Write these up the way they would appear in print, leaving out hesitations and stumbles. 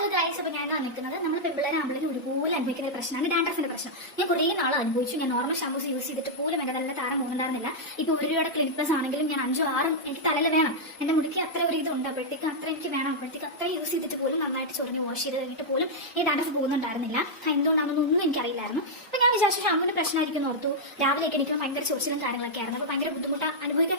So guys, അപ്പോൾ ഞാൻ നിൽക്കുന്നത് നമ്മൾ പെമ്പിള്ളേരെ ആമ്പിളേരും ഒരുപോലെ അനുഭവിക്കുന്ന ഒരു പ്രശ്നമാണ് ഡാൻഡ്രഫിന്റെ പ്രശ്നം. ഞാൻ കുറേ നാൾ അനുഭവിച്ചു. ഞാൻ നോർമൽ ഷാമ്പൂസ് യൂസ് ചെയ്തിട്ട് പോലും എന്റെ തലയിൽ താരം പോകുന്നുണ്ടായിരുന്നില്ല. ഇപ്പോൾ 1 രൂപയുടെ ക്ലിനിക് പ്ലസ് ആണെങ്കിലും ഞാൻ 5 6 എനിക്ക് തലയിൽ വേണം. എന്റെ മുടിക്ക് അത്ര ഒരു ഇതുണ്ട്, അപ്പോഴത്തേക്ക് അത്ര എനിക്ക് വേണം. അപ്പോഴത്തേക്ക് അത്ര യൂസ് ചെയ്തിട്ട് പോലും നന്നായിട്ട് ചൊറിഞ്ഞ് വാഷ് ചെയ്ത് കഴിഞ്ഞിട്ട് പോലും ഈ ഡാൻഡ്രഫ് പോകുന്നുണ്ടായിരുന്നില്ല. എന്തുകൊണ്ടാണെന്നൊന്നും എനിക്കറിയില്ലായിരുന്നു. അപ്പോൾ ഞാൻ വിചാരിച്ചു ഷാമ്പൂവിന്റെ പ്രശ്നമായിരിക്കും ഓർത്തു. രാവിലെയൊക്കെ എനിക്ക് ഭയങ്കര ചൊറിച്ചിലും കാര്യങ്ങളൊക്കെ ആയിരുന്നു. അപ്പോൾ ഭയങ്കര ബുദ്ധിമുട്ട് അനുഭവിക്കാൻ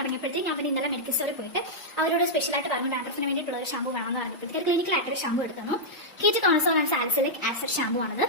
തുടങ്ങിയപ്പോഴത്തേക്ക് ഞാൻ പിന്നെ ഇന്നലെ മെഡിക്കൽ സ്റ്റോറിൽ പോയിട്ട് അവരോട് സ്പെഷ്യലായിട്ട് പറഞ്ഞു ഡാൻഡ്രഫിന് വേണ്ടിയിട്ടുള്ള ഒരു ഷാമ്പൂ വേണമെന്ന് പറഞ്ഞപ്പോഴത്തേക്ക് ക്ലിനിക്കലായിട്ടൊരു ഷാമ്പൂ എടുത്തു. Keir console and salicylic acid shampoo ആണത്.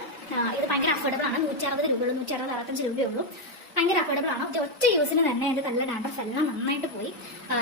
ഇത് ഭയങ്കര അഫോർഡബിൾ ആണ്. 160 രൂപയുള്ളൂ, 165 രൂപയുള്ളൂ. ഭയങ്കര അഫോർഡബിൾ ആണ്. ഒറ്റ യൂസിന് തന്നെ എന്റെ നല്ല ഡാൻഡ്രഫ് എല്ലാം നന്നായിട്ട് പോയി.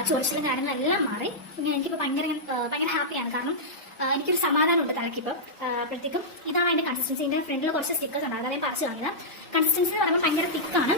ചൊറിച്ചിലും കാര്യങ്ങളെല്ലാം മാറി. എനിക്കിപ്പോൾ ഭയങ്കര ഹാപ്പിയാണ്. കാരണം എനിക്കൊരു സമാധാനമുണ്ട് തലയ്ക്കിപ്പോൾ. അപ്പോഴത്തേക്കും ഇതാണ് അതിന്റെ കൺസിസ്റ്റൻസി. ഇതിന്റെ ഫ്രണ്ടിൽ കുറച്ച് സ്റ്റിക്കേഴ്സ് ഉണ്ട്, അതായത് പറിച്ചു കളഞ്ഞത്. കൺസിസ്റ്റൻസി എന്ന് പറയുമ്പോൾ ഭയങ്കര തിക്കാണ്.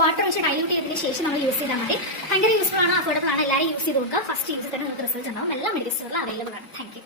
വാട്ടർ വെച്ച് ഡൈല്യൂട്ട് ചെയ്തതിന് ശേഷം നമ്മൾ യൂസ് ചെയ്താൽ മതി. ഭയങ്കര യൂസ്ഫുൾ ആണ്, അഫോർഡബിൾ ആണ്. എല്ലാവരും യൂസ് ചെയ്ത് നോക്കുക. ഫസ്റ്റ് യൂസ് തന്നെ നിങ്ങൾക്ക് റിസൾട്ട് ഉണ്ടാവും. എല്ലാ മെഡിക്കൽ സ്റ്റോറിലും അവൈലബിൾ ആണ്. Thank you.